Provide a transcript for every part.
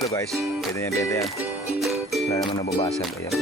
tatlo guys. Pwede niya benta yan. Wala naman nababasag. Ayan.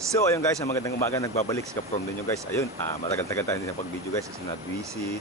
So ayun guys, magandang umaga, nagbabalik si Kapron din nyo guys. Ayun, matagal-tagal tayo sa pag-video guys kasi na-busy.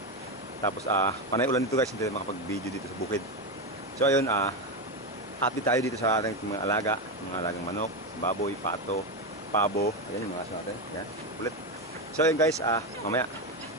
Tapos panay ulan dito guys, hindi tayo makapag-video dito sa bukid. So ayun, update tayo dito sa ating mga alagang manok, baboy, pato, pabo. Ayan yung mga aso natin. Yan, ulit. So ayun guys, mamaya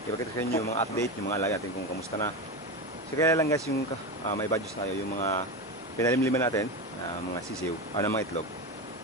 ipakita ko sa inyo yung mga update, yung mga alaga natin kung kamusta na. So kaya lang guys, yung may budget tayo, yung mga pinalimliman natin, mga sisiw, mga itlog.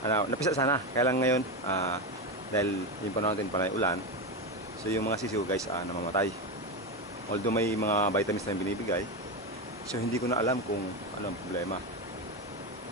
Napisa sana, kaya lang ngayon dahil yung panahon natin panay ulan, so yung mga sisiw guys namamatay. Although may mga vitamins na yung binibigay, so hindi ko na alam kung ano ang problema.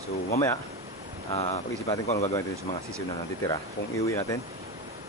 So mamaya pag-isip natin kung ano gagawin natin sa mga sisiw na natitira. Kung iuwi natin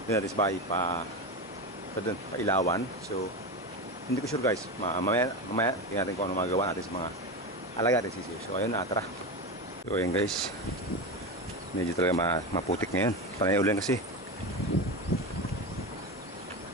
doon natin sa bahay pa ilawan. So hindi ko sure guys, mamaya tingnan natin kung ano magagawa natin sa mga alaga natin sisiw. So ayun, tara. So ayun guys, medyo talaga maputik ngayon. Panay ulan kasi.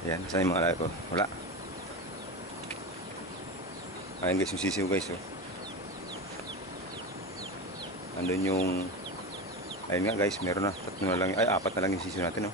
Ayan, saan yung mga alaga ko? Wala. Ayan guys, yung sisiw guys. Andun yung... Ayun nga guys, meron na. Apat na lang yung sisiw natin.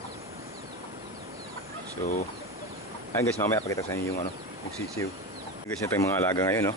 So, ayun guys, mamaya pakita sa inyo yung yung sisiw. Guys, ito yung mga alaga ngayon.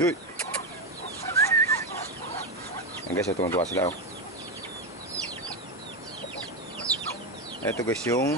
Uy! Ayan guys, tuwang-tuwa sila. Ito guys yung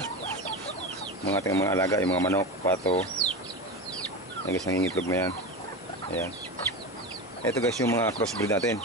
mga ating mga alaga, yung mga manok, pato. Ayan guys, nangingitlog na yan. Ayan. Ito guys yung mga crossbreed natin.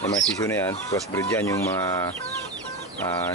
Yung mga sisiw na yan, crossbreed yan. Yung mga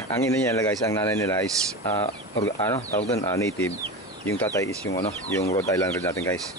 ang ina nila guys, ang nanay nila is tawag doon, native. Yung tatay is yung yung Rhode Island Red natin guys.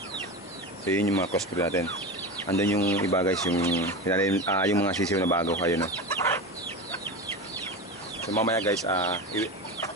So yun yung mga crossbreed natin. Andun yung iba guys, yung mga sisiw na bago. Ayun. So mamaya guys,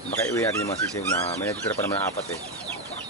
baka iuwi natin yung mga sisiw na may natitira pa naman na apat eh.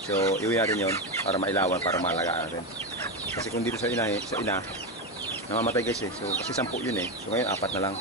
So iuwi natin yun para mailawan, para malagaan natin. Kasi kung dito sa ina namamatay guys eh. So kasi 10 yun eh. So ngayon 4 na lang.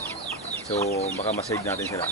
So baka masave natin sila.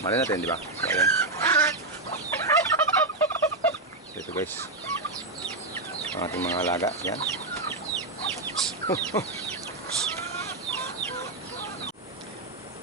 Malay natin, di ba? So, ayan. So, ito guys, ang ating mga alaga. Yan.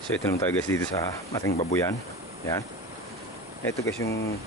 So ito naman tayo guys dito sa ating babuyan. Yan. Ito guys yung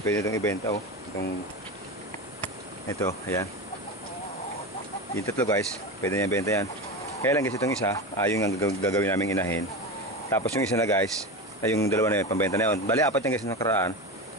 pwede itong ibenta. Ito, ayan. Yung tatlo guys, pwede niya ibenta yan. Kaya lang guys, itong isa, yung gagawin namin inahin. Tapos yung isa na guys, ay yung dalawa na yun, pambenta na yun. Bali, 4 yung guys na nakaraan.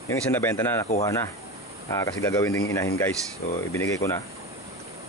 Yung isa na benta na, nakuha na. Kasi gagawin din inahin guys. So ibinigay ko na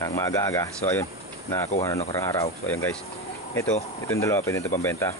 ng maaga-aga. So ayun, nakakuha na nakarang araw. So ayun guys, itong dalawa pwede ito pambenta.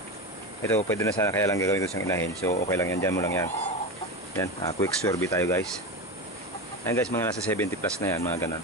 Ito pwede na sana, kaya lang gagawin ko siyang inahin. So okay lang yan, dyan mo lang yan. Yan, quick survey tayo guys. Ayan guys, mga nasa 70 plus na yan, mga ganan.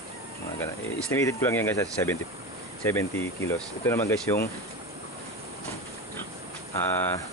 Estimated ko lang yan guys sa 70 kilos. Ito naman guys yung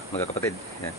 magkakapatid. Yan.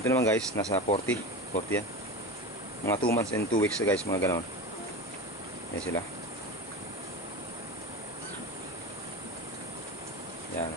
Ito naman guys, nasa 40 yan. Mga 2 months and 2 weeks guys, mga ganon. Yan sila. Yan,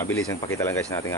mabilis ang pakita lang guys nating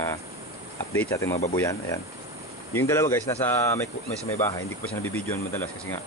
update sa ating mga babuyan. Ayan. Yung dalawa guys, nasa may bahay. Hindi ko pa siya nabibidyoan madalas kasi nga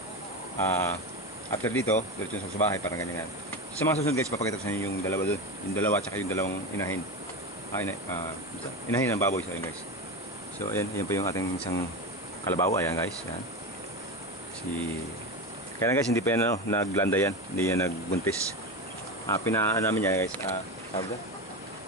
after dito, diretso sa bahay, parang ganyan. Sa mga susunod guys, papakita ko sa inyo yung dalawa doon. Yung dalawa tsaka yung dalawang inahin. Inahin ng baboy sa inyo guys. So ayan pa yung ating isang kalabaw. Ayan guys, yan. Kaya lang guys, hindi pa yan naglanda yan. Hindi yan nagbuntis. Namin niya guys,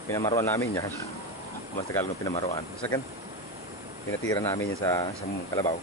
pinamaruan namin niya. Mas tagal nung pinamaruan. Basta kan, pinatira namin yan sa kalabaw.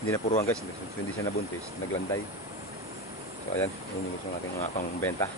Hindi na puruan guys, so hindi siya nabuntis, naglanday. So ayan, yung gusto natin mga pangbenta.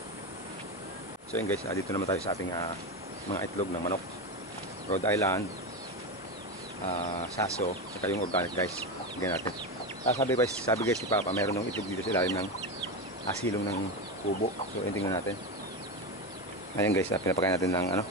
So ayan guys, dito naman tayo sa ating mga itlog ng manok. Rhode Island, Saso, saka yung organic guys. Tignan natin. Sabi guys ni Papa, meron ng itlog dito sa ilalim ng asilong ng kubo. So ayan, tingnan natin. Ayan guys, pinapakain natin ng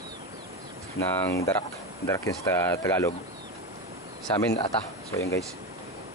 ng darak. Darak yan sa Tagalog. Sa amin, ata. So ayan guys.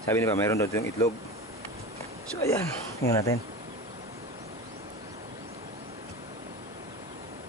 Sabi niya pa, mayroon doon yung itlog. So ayan, tingnan natin.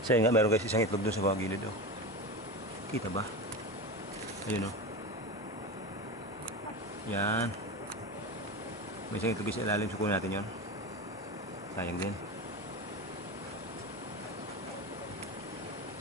So yun nga, meron guys isang itlog dun sa mga gilid. Oh. Kita ba? Ayun oh. Yan. May isang itlog sa ilalim. Sukunin natin yun. Sayang din.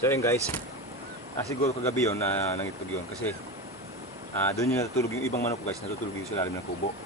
So yun guys. Siguro kagabi yun na nangitlog yun. Kasi doon yung natutulog yung ibang manok guys. Natutulog yung sa ilalim ng kubo.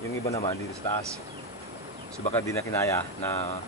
Yung iba naman dito sa taas. So baka di na kinaya na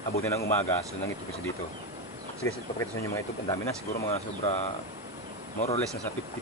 abutin ng umaga. So nangitlog siya dito. Sige, papakita sa inyo mga itlog. Ang dami na. Siguro mga sobra more or less nasa 50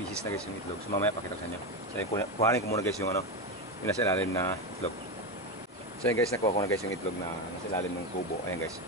pieces na guys yung itlog. So mamaya pakita ko sa inyo. So kuhanin ko muna guys yung yung nasa ilalim na itlog. So yun guys, nakuha ko na guys yung itlog na nasa ilalim ng kubo. Ayan guys.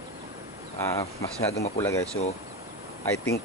Masyadong mapula guys. So I think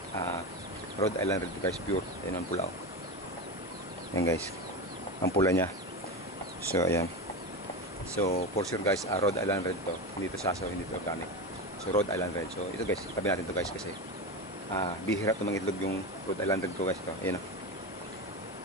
Rhode Island Red guys, pure. Ayan ang pula. Ayan guys. Ang pula niya. So ayan. So for sure guys, Rhode Island Red to. Hindi to saso, hindi to organic. So Rhode Island Red. So ito guys, tabi natin to guys kasi bihira ito itlog yung Rhode Island Red ko guys. Ito, ayan o.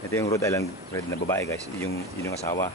Ito yung Rhode Island Red na babae guys. Yun yung asawa.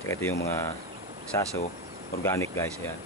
Tsaka ito yung mga saso, organic guys. Ayan.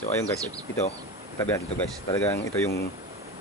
So ayun guys, ito, tabi natin to guys. Talagang ito yung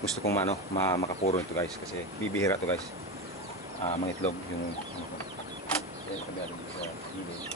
gusto kong makapuro nito guys. Kasi bibihira to guys. Mga itlog yung ayan, tabi natin sa gilid.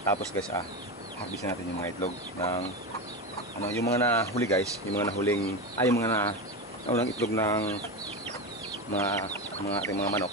Tapos guys, harvest natin yung mga itlog ng yung mga nahuli guys, yung mga nahuling yung mga naunang itlog ng ating mga manok.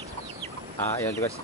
Ayan guys,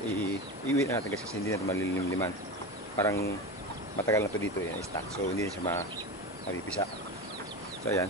iuwi na natin guys kasi hindi natin malilimliman. Parang matagal na to dito yan, stock. So hindi na siya mapipisa. So ayan.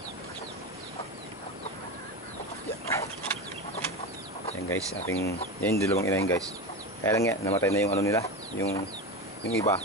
Ayan guys, yan yung dalawang inahin guys. Kaya lang yan, namatay na yung nila, yung iba.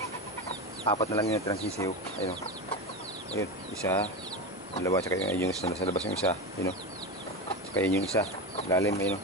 4 na lang yung transisiyo. Ayun. Ayun, isa, dalawa, tsaka yung isa nasa labas yung isa. Ayun. Tsaka yung isa, lalim, ayun.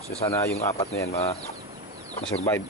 So sana yung 4 na yan ma-survive.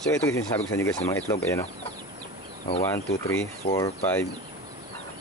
So ito yung sinasabi ko sa inyo guys ng mga itlog. Ayan o. 1, 2, 3, 4, 5,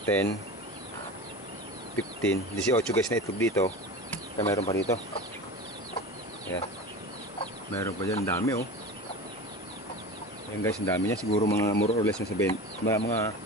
10, 15, 18 guys na itlog dito. Kaya meron pa dito. Ayan. Meron pa dyan, dami oh. Ayan guys, ang dami niya. Siguro mga more or less na sabihin. Mga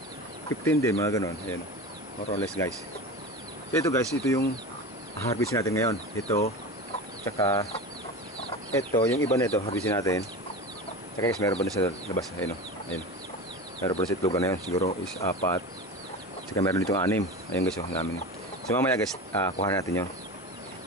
15 din, mga ganon. Ayan. More or less guys. So ito guys, ito yung harvest natin ngayon. Ito, tsaka ito, yung iba nito harvest natin. Tsaka guys, meron pa din sa labas. Ayan. Ayan. Meron pa din sa itlogan na yun. Siguro is 4. Tsaka meron ditong 6. Ayan guys, namin. So mamaya guys, kuha natin yun.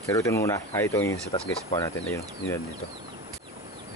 Pero ito muna. Ito yung sa taas guys, kuha natin. Ayun, yun dito.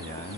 Ayan.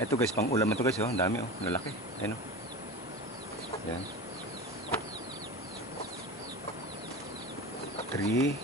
Ito guys, pang ulam na ito guys, oh. Ang dami oh, lalaki. Ayun oh. Ayan. 3.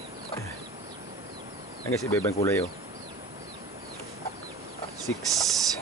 Ayan guys, iba-ibang kulay oh. 6.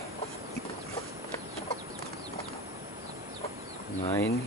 9.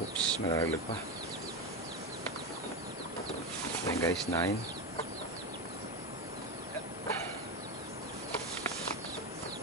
Oops, malalaglag pa. Ayan guys, 9.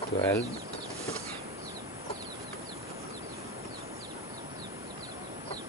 12.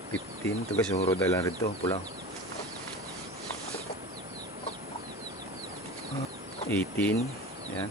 15. Ito guys, yung Rhode Island Red to, pula. 18. Ayan.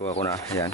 Kuha ko na, ayan.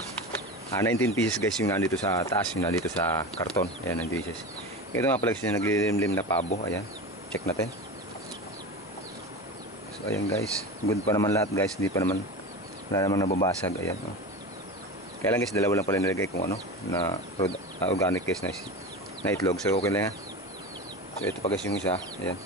19 pieces guys yung nandito sa taas, yung nandito sa karton. Ayan, 19 pieces. Ito nga pala kasi naglilimlim na pabo. Ayan, check natin. So ayan guys, good pa naman lahat guys. Hindi pa naman, wala namang nababasag. Ayan, oh. Kaya lang guys, dalawa lang pala nilagay kung na organic guys na itlog. So okay na yan. So ito pa guys yung isa. Ayan.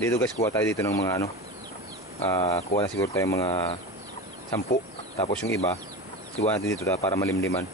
Dito guys, kuha tayo dito ng mga kuha na siguro tayo mga 10. Tapos yung iba, iwan natin dito para malimliman.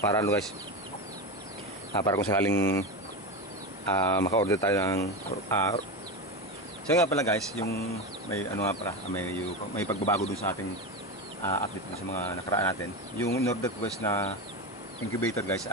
Para guys, para kung sakaling maka-order tayo ng so nga pala guys, yung may nga pala, may pagbabago dun sa ating update dun sa mga nakaraan natin. Yung in-order ko guys na incubator guys,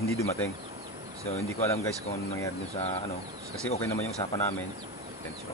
hindi dumating. So hindi ko alam guys kung nangyari dun sa kasi okay naman yung usapan namin. So,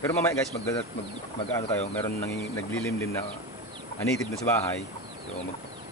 pero mamaya guys, tayo, meron naglilimlim na native na sa bahay. So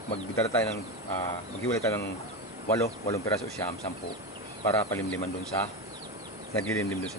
magdala tayo ng maghiwalay tayo ng 8 piraso o 10 para palimliman doon sa naglilimlim doon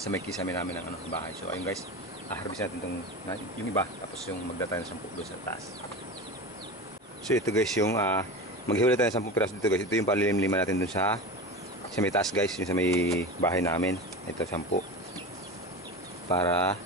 sa may kisame namin ng bahay. So ayun guys, harvest natin yung iba, tapos yung magdala tayo ng 10 doon sa taas. So ito guys yung Maghiwalay tayo ng 10 piraso dito guys. Ito yung palilim-lima natin dun sa may taas guys, yung sa may bahay namin. Ito 10. Para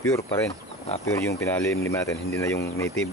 pure pa rin. Pure yung pinalim-lima natin, hindi na yung native.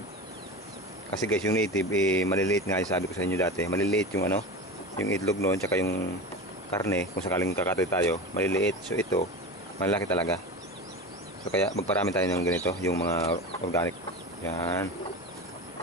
Kasi guys, yung native maliliit nga, sabi ko sa inyo dati, maliliit yung yung itlog noon, tsaka yung karne, kung sakaling kakatoy tayo, maliliit. So ito, malaki talaga. So kaya magparami tayo ng ganito, yung mga organic. Yan.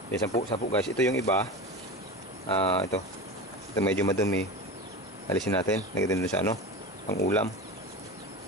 Yan 10 guys. Ito yung iba. Ito medyo madumi. Alisin natin. Lagyan din sa pang ulam.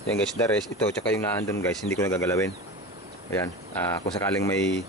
Yan guys, the rest. Ito, tsaka yung naandun guys, hindi ko nagagalawin. Ayan. Kung sakaling may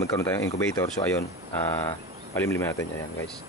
magkaroon tayong incubator, so ayun, palimlim natin. Ayan guys.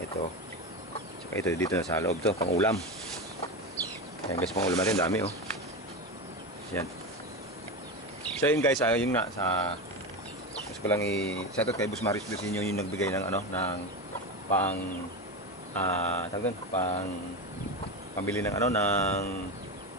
Ito. Tsaka ito, dito na sa loob to, pang ulam. Ayan guys, pang ulam natin. Dami oh. Ayan. So yun guys, yun nga, gusto ko lang i-shoutout kay Boss Marius Lusinio, yung nagbigay ng pambili ng ng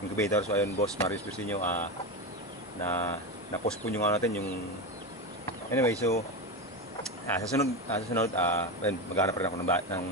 incubator. So ayun, Boss Marius Lusinio, na-postpone yung natin yung anyway. So sa sunod maghanap rin ako ng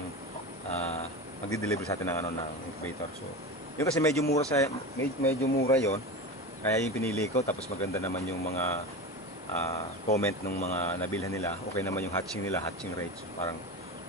magdi-deliver sa atin ng ng incubator. So yun kasi medyo mura yon, kaya yung pinili ko. Tapos maganda naman yung mga comment ng mga nabilhan nila. Okay naman yung hatching nila, hatching rate. So parang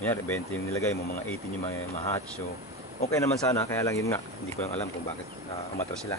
20 yung nilagay mo, mga 18 yung ma-hatch. So okay naman sana, kaya lang yun nga, hindi ko lang alam kung bakit umatras sila.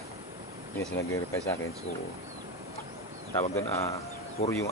Yun sila nag-reply sa akin. So tawag doon, puro yung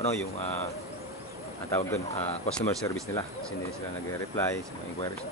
tawag doon, customer service nila, kasi hindi sila nag-reply sa mga inquiries,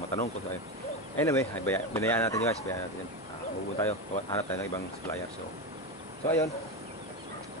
matanong ko. So anyway, binayaan natin yung guys, bubuo tayo, hanap tayo ng ibang supplier. So ayun.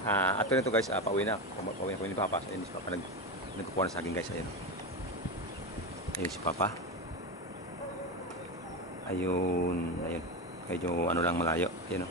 After nito guys, pauwi na ko ni Papa. So ayun, si Papa nagkukuha na sa akin guys. Ayun si Papa. Ayun. Medyo lang, malayo. Ayun o.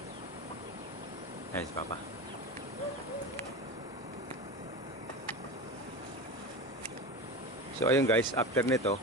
Ayun si Papa. So ayun guys, after nito,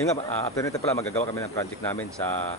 after nito pala, magagawa kami ng project namin sa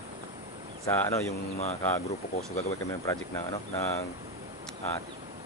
yung mga kagrupo ko. So gagawin kami ng project ng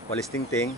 walis tingting,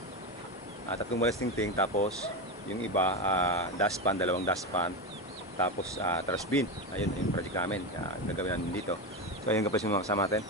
3 walis tingting, tapos yung iba dustpan, 2 dustpan, tapos trash bin. Ayun yung project namin, gagawin namin dito. So ayun kapag yung mga kasama natin.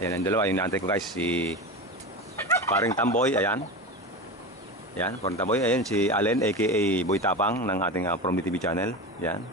Ayan ang dalawa, yung naantay ko guys, si Paring Tamboy. Ayan, Paring Tamboy. Ayan si Allen aka Boy Tapang ng ating From the TV channel. Ayan.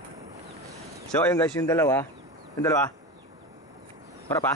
So ayun guys, yung dalawa para pa.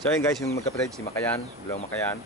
So ayun guys, yung magkapatid, si Makayan, dalawang Makayan,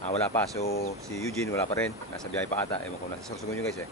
wala pa. So si Eugene wala pa rin, nasa biyahe pa ata, ewan ko, nasa Sorsogon yun guys.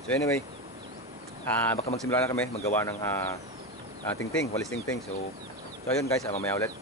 So anyway, baka magsimula na kami maggawa ng tingting, walis tingting. So ayun guys, mamaya ulit.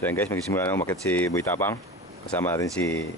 So ayun guys, magsimula na umakyat si Boy Tapang, kasama natin si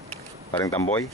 Paring Tamboy.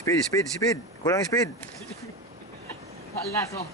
Speed. Kulang speed. Laso.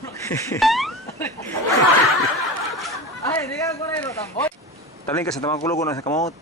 Ay, hindi ka kuray ro Tamboy. Taling ka sa tamang kulog na sa kamot.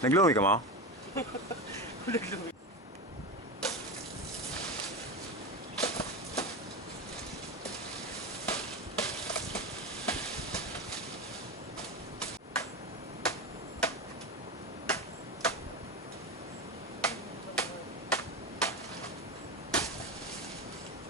Naglumi ka mo?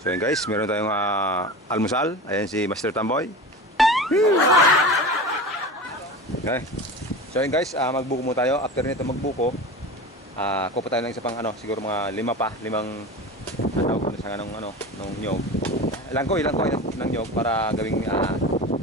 So yun guys, meron tayong almusal. Ayan si Master Tamboy. Okay. So yun guys, magbuko mo tayo. After nito magbuko, kuha tayo ng isa pang siguro mga 5 tawag ko na sa ng nyog. Ilang ko ng nyog para gawing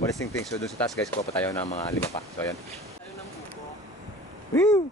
walis tingting. So dun sa taas guys, kuha tayo ng mga 5 pa. So yun. Woo!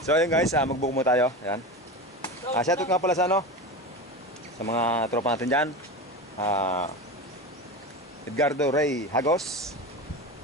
So ayun guys, magbuko mo tayo. Ayan. Shoutout nga pala sa sa mga tropa natin dyan. Edgardo Ray Hagos,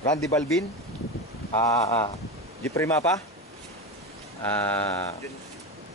Randy Balbin, Jeffrey Mapa,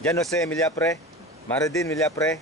Jan Jose Millapre, Maridin Millapre,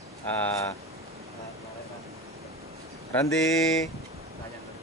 Randy,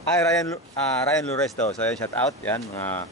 Ryan Loresto. So ayan, shout out, yan mga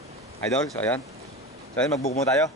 idol. So ayan, magbubumo tayo.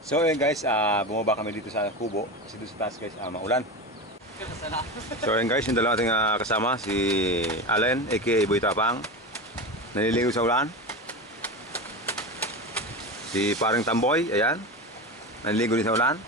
So ayan guys, bumaba kami dito sa kubo kasi dito sa taas guys, maulan. So ayan guys, yung dalawa ating kasama, si Allen aka Boy Tapang, naliligo sa ulan. Si paring Tamboy, ayan, naliligo din sa ulan.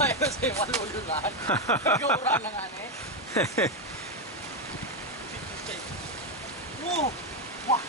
Ayaw sa'yo, malululan. Ikaw lang ane. Oh! Wah!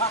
Ha!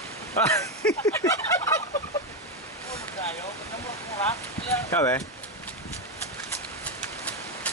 Tayo, mura. Kabe?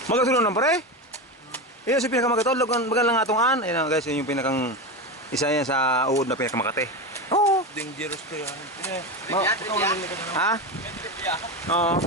Magatulong ng pare? Iyan si pinakamagatulog, bagal lang atungan. Ayan guys, yun yung pinakang isa yan sa uod na pinakamakate. Oo. Dangerous to yan. Ha? Oo.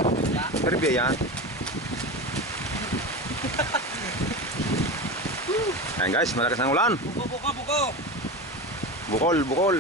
Trivia yan. Ayan guys, malakas ng ulan. Buko! Bukol.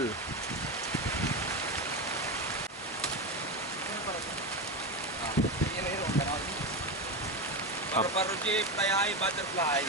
Paru-paru jeep, fly high, butterfly.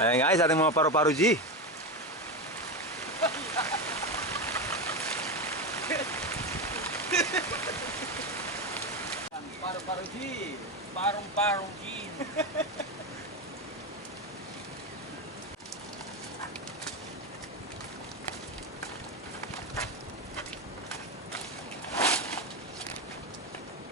Ayan guys, ating mga paru-paro G. Paru-paru jeep. Parong-parong jeep.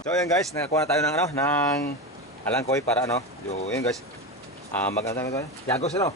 So ayan guys, nakakuha na tayo ng alangkoy para yun guys. Yagos So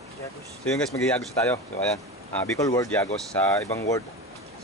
yun guys, mag-yagos tayo. So ayan, Bicol word yagos, sa ibang word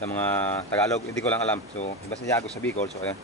sa mga Tagalog hindi ko lang alam. So basta yagos sa Bicol. So ayan,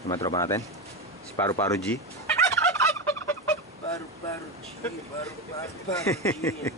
yung mga tropa natin, si Paru-Paro G. Paru-paru jeep, paru-paru jeep.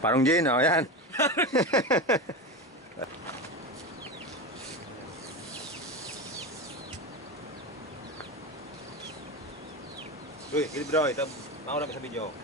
Parong Jane, ayan. Uy, bro, ito mauna ka sa video.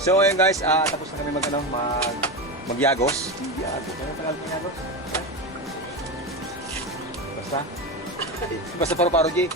So ayun guys, tapos na kami magyagos. Yagos, ano tagal ng yagos? Basta paru-paro G.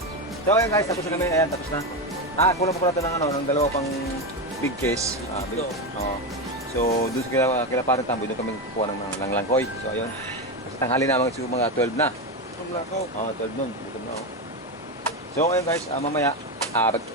So ayun guys, tapos na kami, ayan, tapos na. Kulang pa pala ito ng dalawa pang big case. So doon sa kila parang tamboy, doon kami kukuha ng langkoy. So ayun, kasi tanghali na mga 12 na. 12 nun, gutom na. So ayun guys, mamaya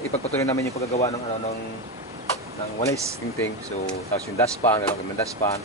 ipagpatuloy namin yung paggagawa ng walis tingting. So tapos yung dustpan, gagawin kami ng dustpan.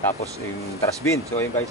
Tapos yung trash bin. So ayun guys,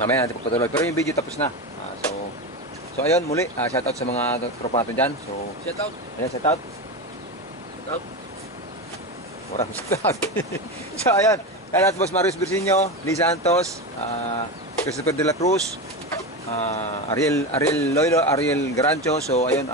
mamaya natin pagpatuloy. Pero yung video tapos na. So ayun muli, shoutout sa mga tropa natin dyan. So Shout out. ayan, shoutout. Shout out. Maraming shoutout. So ayan, kaya natin Boss Marius Virginio, Lee Santos, Christopher De La Cruz, Ariel Loilo, Ariel Garancho. So ayun,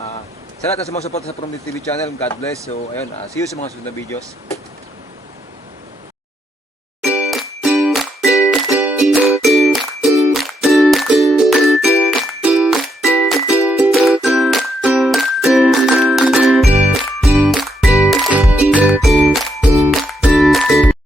sa lahat ng sumusuporta sa From the TV channel, God bless. So ayun, see you sa mga susunod na videos.